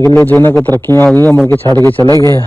अगले जिन्होंने को तरक्कियां हो गई मुड़ के छड़ के चले गए।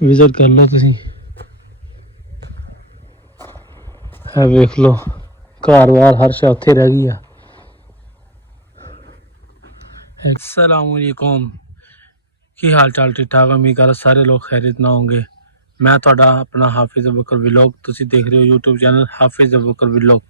विजिट कर लो तुसी, वेख लो घर बार हर शा उत्थे रह गई है। अस्सलाम वालेकुम, की हाल चाल? ठीक ठाक, उम्मीद कर सारे लोग खैरियत ना होंगे। मैं तुहाडा अपना हाफिज अबूबकर व्लॉग तुसी देख रहे हो यूट्यूब चैनल हाफिज अबूबकर व्लॉग।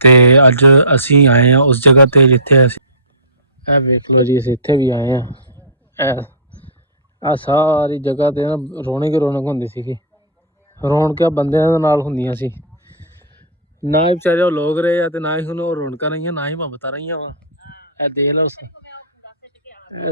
ते अज असी आए हैं उस जगह ते जिथे असी वेख लो जी, असीं इत्थे भी आए हैं। आ सारी जगह ते ना रौनक ही रौनक हुंदी सीगी। रौनकां बंदियां दे नाल हुंदियां सी, ना ही बेचारे वो लोग रहे आ ते ना ही हुण वो रौनकां रहियां, ना ही मुहब्बतां रहियां वा। ए देख लो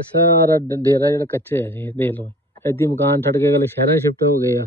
सारा डेरा जेह्ड़ा कच्चे है जी, देख लो इद्दी मकान छड्ड के अगले शहरां शिफ्ट हो गए आ।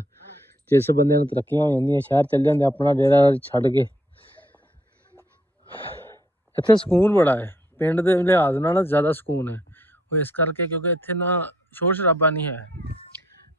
जिस बंदे नूं तरक्कियां हो जांदियां शहर चल जांदे अपना डेरा छड्ड के। इत्थे सकून बड़ा है, पिंड दे लिहाज नाल ज़्यादा सकून है वो इस करके क्योंकि इत्थे ना शोर शराबा नहीं है।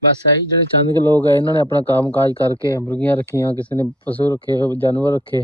बस यही जो चंद के लोग है इन्होंने अपना काम काज करके मुर्गियां रखियां, किसी ने पशु रखे, जानवर रखे।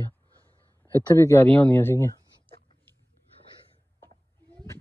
इत्थे भी क्यारियां होंदियां सीगियां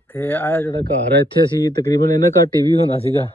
ते आह जिहड़ा घर है इत्थे असीं तकरीबन इन्हां घर टीवी हुंदा सीगा।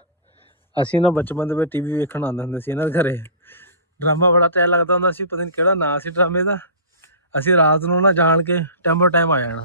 असीं ना बचपन दे विच टीवी वेखण आंदे हुंदे सी इन्हां दे घरे। ड्रामा बड़ा तैयार लगदा हुंदा सी, पता नहीं किहड़ा नां सी ड्रामे दा। असीं रात नूं ना जाण के टाइमो टाइम आ जाना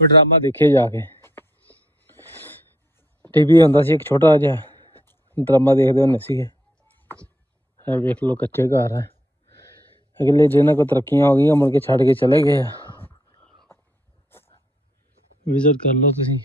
फिर ड्रामा देखिए जाके। टीवी हुंदा सी इक छोटा जिहा, ड्रामा देखदे हुंदे सीगे। वेख लो कच्चे घर है, अगले जिन्हां को तरक्कियां हो गई मुड़ के छड्ड के चले गए। विजिट कर लो तुसी,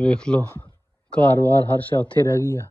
वेख लो घर बार हर शा उत्थे रह गई है।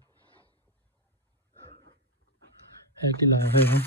की लाया होया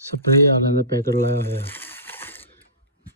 स्प्रे वाले का पैकेट लाया होया,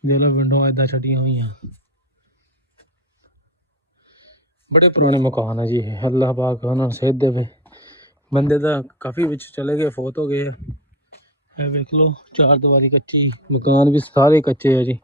जेला विंडो इदा छड़ियां हुई। बड़े पुराने मकान है जी, अल्लाह पाक उन्होंने सेहत देवे। बंदे तो काफ़ी बिच चले गए, फौत हो गए। है वेख लो चार दीवारी कच्ची, मकान भी सारे कच्चे है जी।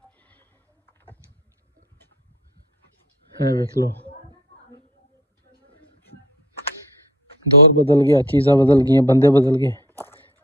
है वेख लो दौर बदल गया, चीज़ां बदल गई, बंदे बदल गए।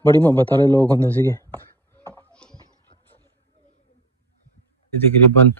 बड़ी मुहब्बत वाले लोग होंदे सीगे। तकरीबन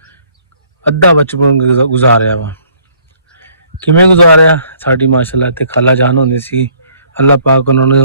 अद्धा बचपन गुजारिया वा। किवें गुजारिया? साडी माशाअल्लाह ते खाला जान होंदी सी, अल्लाह पाक उन्होंने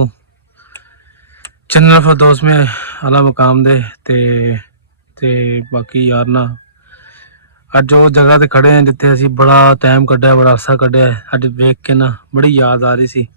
जन्नत फिरदौस में आला मकाम दे। ते बाकी यार ना अज वो जगह ते खड़े हैं जिथे असीं बड़ा टाइम कड्ढिया, बड़ा अरसा कड्ढिया। अज वेख के ना बड़ी याद आ रही सी।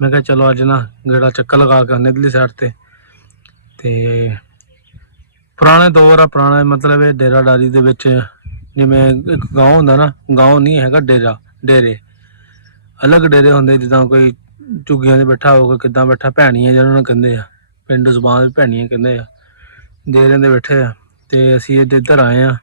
मैं कहा चलो अज ना गेड़ा चक्कर लगा के आने इधरली साइड ते पुराने दौर आ, पुराना मतलब ये डेराडारी दे विच जिवें एक गाँव हुंदा ना, गाँव नहीं हैगा डेरा, डेरे अलग डेरे होंदे जिद्दां कोई झुग्गियां 'च बैठा हो, कोई किद्दां बैठा, भैणियां जिन्हां नूं कहंदे आ, पिंड जुबान भैणियां कहंदे आ, डेरियां दे बैठे आ। ते असीं इधर आए आ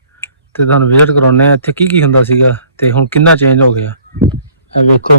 ते तुहानूं विजिट कराउने आ इत्थे की हुंदा सीगा ते हुण किन्ना चेंज हो गया। वेखो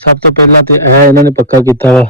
सब तो पहला तो यह इन्हों ने पक्का किया वा,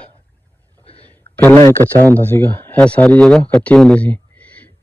पहला ये कच्चा हुंदा सीगा, यह सारी जगह कच्ची हुंदी सी।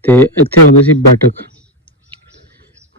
ते इत्थे हुंदी सी बैठक,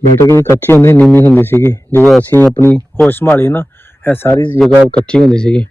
बैठक भी कच्ची हुंदी, नीवीं हुंदी सीगी। जो असीं अपनी होश संभाली ना, यह सारी जगह कच्ची हुंदी सीगी।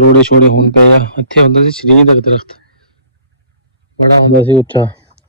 रोड़े छोड़े हुण पे आ। इत्थे हुंदा सी शरीर दा दरख्त, बड़ा हुंदा सी उच्चा,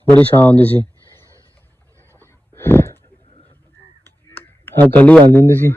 बड़ी छां हुंदी सी। गली आंदी हुंदी सी,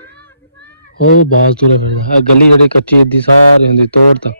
ਉਹ ਬਾਜ਼ ਤੁਰਿਆ ਫਿਰਦਾ। ਇਹ ਗਲੀ ਜਿਹੜੀ ਕੱਚੀ ਇੱਦੀ ਸਾਰੀ ਹੁੰਦੀ ਤੋੜ ਤੱਕ,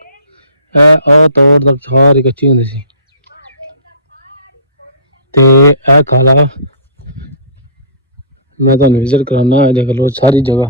ਇਹ ਤੋੜ ਤੱਕ ਸਾਰੀ ਕੱਚੀ ਹੁੰਦੀ ਸੀ। ਤੇ ਇਹ ਖਾਲਾ ਮੈਂ ਤੁਹਾਨੂੰ ਵਿਜ਼ਿਟ ਕਰਾਉਣਾ, ਇਹ ਦੇਖ ਲਓ ਸਾਰੀ ਜਗ੍ਹਾ।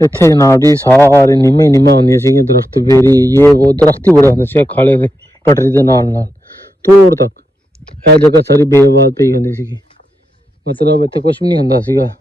ਇੱਥੇ ਜਨਾਬ ਜੀ ਸਾਰੇ ਨੀਵਾਂ ਹੀ ਨੀਵਾਂ ਹੁੰਦੀਆਂ ਸੀਗੀਆਂ, ਦਰਖਤ ਬੇਰੀ ਇਹ ਉਹ ਦਰਖਤ ਹੀ ਬੜੇ ਹੁੰਦੇ ਸੀ ਖਾਲੇ ਦੇ ਪਟਰੀ ਦੇ ਨਾਲ ਨਾਲ ਤੋੜ ਤੱਕ। ਇਹ ਜਗ੍ਹਾ ਸਾਰੀ ਬੇਆਬਾਦ ਪਈ ਹੁੰਦੀ ਸੀਗੀ, ਮਤਲਬ ਇੱਥੇ ਕੁਛ ਵੀ ਨਹੀਂ ਹੁੰਦਾ ਸੀਗਾ।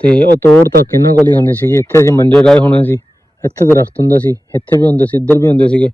ਤੇ ਉਹ ਤੋੜ ਤੱਕ ਇਹਨਾਂ ਕੋਲ ਹੀ ਹੁੰਦੀ ਸੀਗੀ। ਇੱਥੇ ਅਸੀਂ ਮੰਜੇ ਡਾਏ ਹੋਣੇ ਸੀ, ਇੱਥੇ ਦਰਖਤ ਹੁੰਦਾ ਸੀ, ਇੱਥੇ ਵੀ ਹੁੰਦੇ ਸੀ, ਇੱਧਰ ਵੀ ਹੁੰਦੇ ਸੀਗੇ।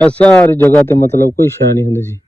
ਇਹ ਸਾਰੀ ਜਗ੍ਹਾ ਤੇ ਮਤਲਬ ਕੋਈ ਸ਼ੈ ਨਹੀਂ ਹੁੰਦੀ ਸੀ।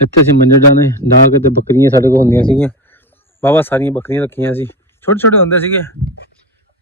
ਇੱਥੇ ਅਸੀਂ ਮੰਜੇ ਡਾਣੇ ਡਾਹ ਕੇ ਤੇ ਬੱਕਰੀਆਂ ਸਾਡੇ ਕੋਲ ਹੁੰਦੀਆਂ ਸੀਗੀਆਂ, ਵਾਹਵਾ ਸਾਰੀਆਂ ਬੱਕਰੀਆਂ ਰੱਖੀਆਂ ਸੀ, ਛੋਟੇ ਛੋਟੇ ਹੁੰਦੇ ਸੀਗੇ।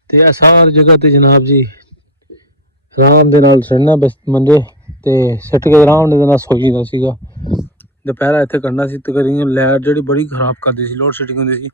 ਤੇ ਇਹ ਸਾਰੀ ਜਗ੍ਹਾ ਤੇ ਜਨਾਬ ਜੀ ਆਰਾਮ ਦੇ ਨਾਲ ਸੜਨਾ ਬਸ ਮੰਜੇ ਤੇ ਸਿੱਟ ਕੇ ਆਰਾਮ ਦੇ ਨਾਲ ਸੌ ਜੀਦਾ ਸੀਗਾ। ਦੁਪਹਿਰਾ ਇੱਥੇ ਕਰਨਾ ਸੀ। ਤਕਰੀਬਨ ਲਾਈਟ ਜਿਹੜੀ ਬੜੀ ਖਰਾਬ ਕਰਦੀ ਸੀ, ਲੋਡ ਸ਼ੈਡਿੰਗ ਹੁੰਦੀ ਸੀ।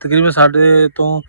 ਤਕਰੀਬਨ ਸਾਡੇ ਤੋਂ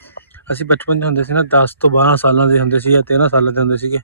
ਅਸੀਂ ਬਚਪਨ 'ਚ ਹੁੰਦੇ ਸੀ ਨਾ 10 ਤੋਂ 12 ਸਾਲਾਂ ਦੇ ਹੁੰਦੇ ਸੀ ਜਾਂ 13 ਸਾਲਾਂ ਦੇ ਹੁੰਦੇ ਸੀਗੇ।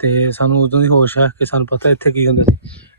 ਤੇ ਸਾਨੂੰ ਉਦੋਂ ਦੀ ਹੋਸ਼ ਹੈ ਕਿ ਸਾਨੂੰ ਪਤਾ ਇੱਥੇ ਕੀ ਹੁੰਦਾ ਸੀ।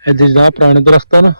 ਇੱਥੇ ਜਿਹੜਾ ਪੁਰਾਣੇ ਦਰਖਤ ਆ ਨਾ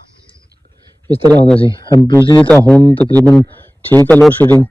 ਇਸ ਤਰ੍ਹਾਂ ਹੁੰਦਾ ਸੀ। ਬਿਜਲੀ ਤਾਂ ਹੁਣ ਤਕਰੀਬਨ ਠੀਕ ਹੈ, ਲੋਡ ਸ਼ੈਡਿੰਗ।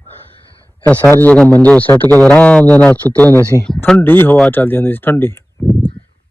ਇਹ ਸਾਰੀ ਜਗ੍ਹਾ ਮੰਜੇ ਸੱਟ ਕੇ ਆਰਾਮ ਦੇ ਨਾਲ ਸੁੱਤੇ ਹੁੰਦੇ ਸੀ, ਠੰਡੀ ਹਵਾ ਚੱਲਦੀ ਹੁੰਦੀ ਸੀ, ਠੰਡੀ।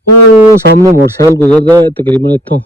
ਉਹ ਸਾਹਮਣੇ ਮੋਟਰਸਾਈਕਲ ਗੁਜ਼ਰਦਾ ਤਕਰੀਬਨ ਇੱਥੋਂ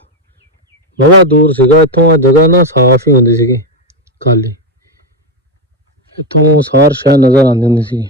ਬਹੁਤ ਦੂਰ ਸੀਗਾ। ਇੱਥੋਂ ਜਗ੍ਹਾ ਨਾ ਸਾਫ਼ ਹੀ ਹੁੰਦੀ ਸੀਗੀ, ਖਾਲੀ। ਇੱਥੋਂ ਸਾਰ ਸ਼ਹਿਰ ਨਜ਼ਰ ਆਉਂਦੀ ਹੁੰਦੀ ਸੀ।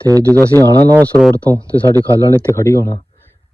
ਤੇ ਜਦੋਂ ਅਸੀਂ ਆਉਣਾ ਨਾ ਉਸ ਰੋਡ ਤੋਂ, ਤੇ ਸਾਡੀ ਖਾਲਾਂ ਨੇ ਇੱਥੇ ਖੜੀ ਹੋਣਾ।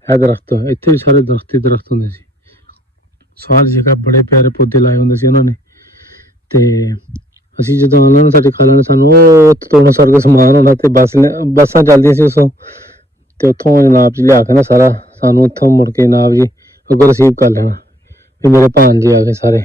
ਇਹ ਦਰਖਤ, ਇੱਥੇ ਵੀ ਸਾਰੇ ਦਰਖਤ ਹੀ ਦਰਖਤ ਹੁੰਦੇ ਸੀ। ਸਾਰੀ ਜਗ੍ਹਾ ਬੜੇ ਪਿਆਰੇ ਪੌਦੇ ਲਾਏ ਹੁੰਦੇ ਸੀ ਉਹਨਾਂ ਨੇ। ਤੇ ਅਸੀਂ ਜਦੋਂ ਆਉਣਾ ਨਾ, ਸਾਡੀ ਖਾਲਾਂ ਨੇ ਸਾਨੂੰ ਉਹ ਤੋੜਨ ਸਰ ਕੇ ਸਮਾਨ ਹੋਣਾ, ਤੇ ਬੱਸਾਂ ਚੱਲਦੀਆਂ ਸੀ ਉਸੋਂ, ਤੇ ਉੱਥੋਂ ਜਨਾਬ ਜੀ ਲਿਆ ਕੇ ਨਾ ਸਾਰਾ ਸਾਨੂੰ ਉੱਥੋਂ ਮੁੜ ਕੇ ਜਨਾਬ ਜੀ ਅੱਗੋਂ ਰਿਸੀਵ ਕਰ ਲੈਣਾ ਵੀ ਮੇਰੇ ਭਾਣਜੇ ਆ ਗਏ ਸਾਰੇ।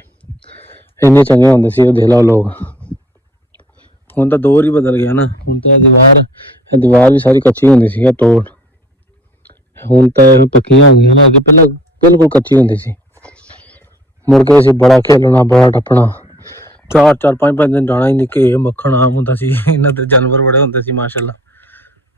ਇੰਨੇ ਚੰਗੇ ਹੁੰਦੇ ਸੀ ਉਹ, ਦੇਖ ਲਓ ਲੋਕ। ਹੁਣ ਤਾਂ ਦੌਰ ਹੀ ਬਦਲ ਗਿਆ ਨਾ। ਹੁਣ ਤਾਂ ਇਹ ਦੀਵਾਰ ਵੀ ਸਾਰੀ ਕੱਚੀ ਹੁੰਦੀ ਸੀ ਤੋੜ। ਹੁਣ ਤਾਂ ਇਹ ਪੱਕੀਆਂ ਹੋ ਗਈਆਂ ਨਾ, ਅੱਗੇ ਪਹਿਲਾਂ ਬਿਲਕੁਲ ਕੱਚੀ ਹੁੰਦੀ ਸੀ। ਮੁੜ ਕੇ ਅਸੀਂ ਬੜਾ ਖੇਲਣਾ, ਬੜਾ ਟੱਪਣਾ। 4-5 ਦਿਨ ਜਾਣਾ ਹੀ ਨਹੀਂ। ਘੇ ਮੱਖਣ ਆਮ ਹੁੰਦਾ ਸੀ। ਇਹਨਾਂ ਦੇ ਜਾਨਵਰ ਬੜੇ ਹੁੰਦੇ ਸੀ ਮਾਸ਼ਾਅੱਲਾ।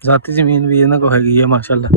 ਜ਼ਾਤੀ ਜ਼ਮੀਨ ਵੀ ਇਹਨਾਂ ਕੋਲ ਹੈਗੀ ਹੈ ਮਾਸ਼ਾਅੱਲਾ।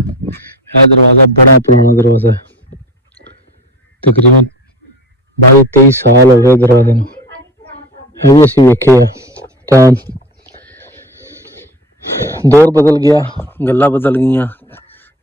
ਇਹ ਦਰਵਾਜ਼ਾ ਬੜਾ ਪੁਰਾਣਾ ਦਰਵਾਜ਼ਾ ਹੈ, ਤਕਰੀਬਨ 22-23 ਸਾਲ ਹੋ ਗਏ ਦਰਵਾਜ਼ੇ ਨੂੰ। ਇਹ ਵੀ ਅਸੀਂ ਵੇਖੇ ਆ। ਤਾਂ ਦੌਰ ਬਦਲ ਗਿਆ, ਗੱਲਾਂ ਬਦਲ ਗਈਆਂ।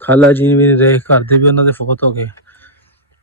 ਖਾਲਾ ਜੀ ਵੀ ਨਹੀਂ ਰਹੇ, ਘਰ ਦੇ ਵੀ ਉਹਨਾਂ ਦੇ ਫੌਤ ਹੋ ਗਏ।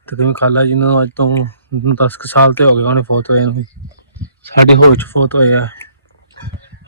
ਤਕਰੀਬਨ ਖਾਲਾ ਜੀ ਨੂੰ ਅੱਜ ਤੋਂ 10 ਸਾਲ ਤੇ ਹੋ ਗਏ ਉਹਨੇ ਫੌਤ ਹੋਏ ਨੂੰ ਵੀ। ਸਾਡੇ ਹੋਸ਼ 'ਚ ਫੌਤ ਹੋਏ ਆ।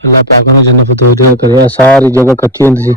ਅੱਲਾਹ ਪਾਕ ਨੇ ਜਿੰਨਾ ਫਤੂਰੀਆ ਕਰਿਆ। ਸਾਰੀ ਜਗ੍ਹਾ ਕੱਚੀ ਹੁੰਦੀ ਸੀ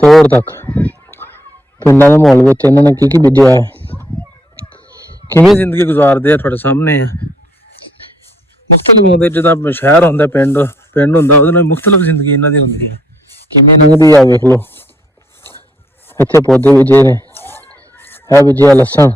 ਤੋੜ ਤੱਕ। ਪਿੰਡਾਂ ਦੇ ਮਾਹੌਲ ਵਿੱਚ ਇਹਨਾਂ ਨੇ ਕੀ ਬੀਜਿਆ ਹੈ, ਕਿਵੇਂ ਜ਼ਿੰਦਗੀ ਗੁਜ਼ਾਰਦੇ ਆ, ਤੁਹਾਡੇ ਸਾਹਮਣੇ ਆ। ਮੁਖਤਲਿਫ ਹੁੰਦੇ, ਜਿੱਦਾਂ ਸ਼ਹਿਰ ਹੁੰਦਾ, ਪਿੰਡ ਹੁੰਦਾ, ਉਹਦੇ ਨਾਲ ਮੁਖਤਲਿਫ ਜ਼ਿੰਦਗੀ ਇਹਨਾਂ ਦੀ ਹੁੰਦੀ ਹੈ। ਕਿਵੇਂ ਲੰਘਦੀ ਆ ਵੇਖ ਲਓ। ਇੱਥੇ ਪੌਦੇ ਬੀਜੇ ਨੇ, ਇਹ ਬੀਜਿਆ ਲਸਣ,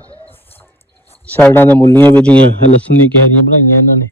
ਸਾਈਡਾਂ ਦੇ ਮੂਲੀਆਂ ਬੀਜੀਆਂ, ਲਸਣ ਦੀ ਕਿਆਰੀਆਂ ਬਣਾਈਆਂ ਇਹਨਾਂ ਨੇ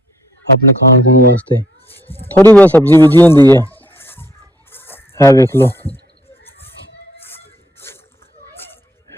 ਆਪਣੇ ਖਾਣ ਖੂਣ ਵਾਸਤੇ। ਥੋੜੀ ਬਹੁਤ ਸਬਜ਼ੀ ਬੀਜੀ ਹੁੰਦੀ ਹੈ। ਇਹ ਵੇਖ ਲਓ,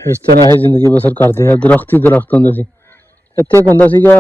ਇਸ ਤਰ੍ਹਾਂ ਇਹ ਜ਼ਿੰਦਗੀ ਬਸਰ ਕਰਦੇ ਆ। ਦਰਖਤ ਹੀ ਦਰਖਤ ਹੁੰਦੇ ਸੀ ਇੱਥੇ। ਇੱਕ ਹੁੰਦਾ ਸੀਗਾ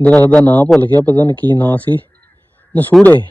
ਦਰਖਤ ਦਾ ਨਾਂ ਭੁੱਲ ਗਿਆ, ਪਤਾ ਨਹੀਂ ਕੀ ਨਾਂ ਸੀ, ਨਸੂੜੇ।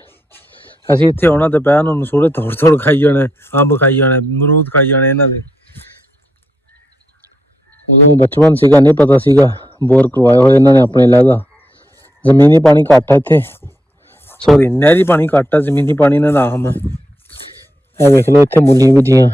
ਅਸੀਂ ਇੱਥੇ ਆਉਣਾ ਦੁਪਹਿਰ ਨੂੰ, ਨਸੂੜੇ ਤੋੜ ਖਾਈ ਜਾਣੇ, ਅੰਬ ਖਾਈ ਜਾਣੇ, ਅਮਰੂਦ ਖਾਈ ਜਾਣੇ ਇਹਨਾਂ ਦੇ। ਉਦੋਂ ਬਚਪਨ ਸੀਗਾ, ਨਹੀਂ ਪਤਾ ਸੀਗਾ। ਬੋਰ ਕਰਵਾਏ ਹੋਏ ਇਹਨਾਂ ਨੇ ਆਪਣੇ ਲਹਿਦਾ। ਜ਼ਮੀਨੀ ਪਾਣੀ ਘੱਟ ਆ ਇੱਥੇ, ਸੋਰੀ ਨਹਿਰੀ ਪਾਣੀ ਘੱਟ ਆ, ਜ਼ਮੀਨੀ ਪਾਣੀ ਇਹਨਾਂ ਦਾ ਆਮ ਹੈ। ਇਹ ਵੇਖ ਲਓ, ਇੱਥੇ ਮੂਲੀਆਂ ਬੀਜੀਆਂ,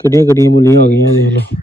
ਕਿੱਡੀਆਂ ਮੂਲੀਆਂ ਹੋ ਗਈਆਂ ਦੇਖ ਲਓ।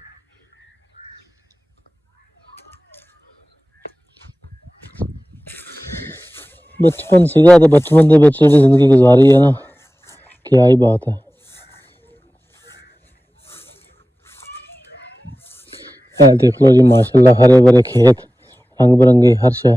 ਬਚਪਨ ਸੀਗਾ, ਤੇ ਬਚਪਨ ਦੇ ਵਿੱਚ ਜਿਹੜੀ ਜ਼ਿੰਦਗੀ ਗੁਜ਼ਾਰੀ ਹੈ ਨਾ, ਕਿਆ ਹੀ ਬਾਤ ਹੈ। ਇਹ ਦੇਖ ਲਓ ਜੀ ਮਾਸ਼ਾਅੱਲਾ, ਹਰੇ ਭਰੇ ਖੇਤ, ਰੰਗ ਬਿਰੰਗੇ ਹਰ ਸ਼ੈ।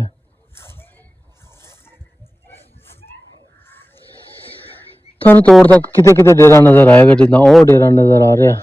ਤੁਹਾਨੂੰ ਤੋੜ ਤੱਕ ਕਿਤੇ ਕਿਤੇ ਡੇਰਾ ਨਜ਼ਰ ਆਏਗਾ, ਜਿੱਦਾਂ ਉਹ ਡੇਰਾ ਨਜ਼ਰ ਆ ਰਿਹਾ,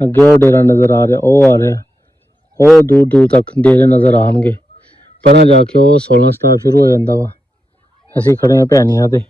ਅੱਗੇ ਉਹ ਡੇਰਾ ਨਜ਼ਰ ਆ ਰਿਹਾ, ਉਹ ਆ ਰਿਹਾ, ਉਹ ਦੂਰ ਦੂਰ ਤੱਕ ਡੇਰੇ ਨਜ਼ਰ ਆਉਣਗੇ। ਪਹਿਲਾਂ ਜਾ ਕੇ ਉਹ 16 ਸਟਾਰ ਸ਼ੁਰੂ ਹੋ ਜਾਂਦਾ ਵਾ। ਅਸੀਂ ਖੜੇ ਹਾਂ ਭੈਣੀਆਂ ਤੇ।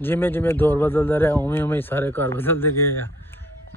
ਜਿਵੇਂ ਜਿਵੇਂ ਦੌਰ ਬਦਲਦਾ ਰਿਹਾ, ਉਵੇਂ ਉਵੇਂ ਸਾਰੇ ਘਰ ਬਦਲਦੇ ਗਏ ਆ।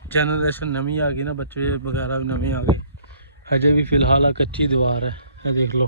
ਜਨਰੇਸ਼ਨ ਨਵੀਂ ਆ ਗਈ ਨਾ, ਬੱਚੇ ਵਗੈਰਾ ਵੀ ਨਵੇਂ ਆ ਗਏ। ਹਜੇ ਵੀ ਫਿਲਹਾਲ ਆ ਕੱਚੀ ਦੀਵਾਰ ਹੈ, ਇਹ ਦੇਖ ਲਓ।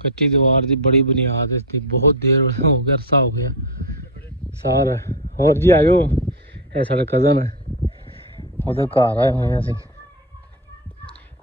ਕੱਚੀ ਦੀਵਾਰ ਦੀ ਬੜੀ ਬੁਨਿਆਦ ਹੈ, ਬਹੁਤ ਦੇਰ ਹੋ ਗਿਆ, ਅਰਸਾ ਹੋ ਗਿਆ ਸਾਰਾ। ਹੋਰ ਜੀ ਆਇਓ, ਇਹ ਸਾਡਾ ਕਜ਼ਨ ਹੈ, ਉਹਦੇ ਘਰ ਆਏ ਹੋਏ ਅਸੀਂ।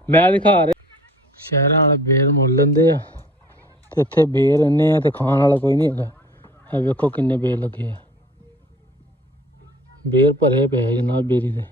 ਮੈਂ ਦਿਖਾ ਰਿਹਾ, ਸ਼ਹਿਰਾਂ ਵਾਲੇ ਬੇਰ ਮੁੱਲ ਲੈਂਦੇ ਆ, ਤੇ ਇੱਥੇ ਬੇਰ ਇੰਨੇ ਆ ਤੇ ਖਾਣ ਵਾਲਾ ਕੋਈ ਨਹੀਂ ਹੈਗਾ। ਇਹ ਵੇਖੋ ਕਿੰਨੇ ਬੇਰ ਲੱਗੇ ਆ, ਬੇਰ ਭਰੇ ਪਏ ਜਨਾਬ ਬੇਰੀ ਦੇ।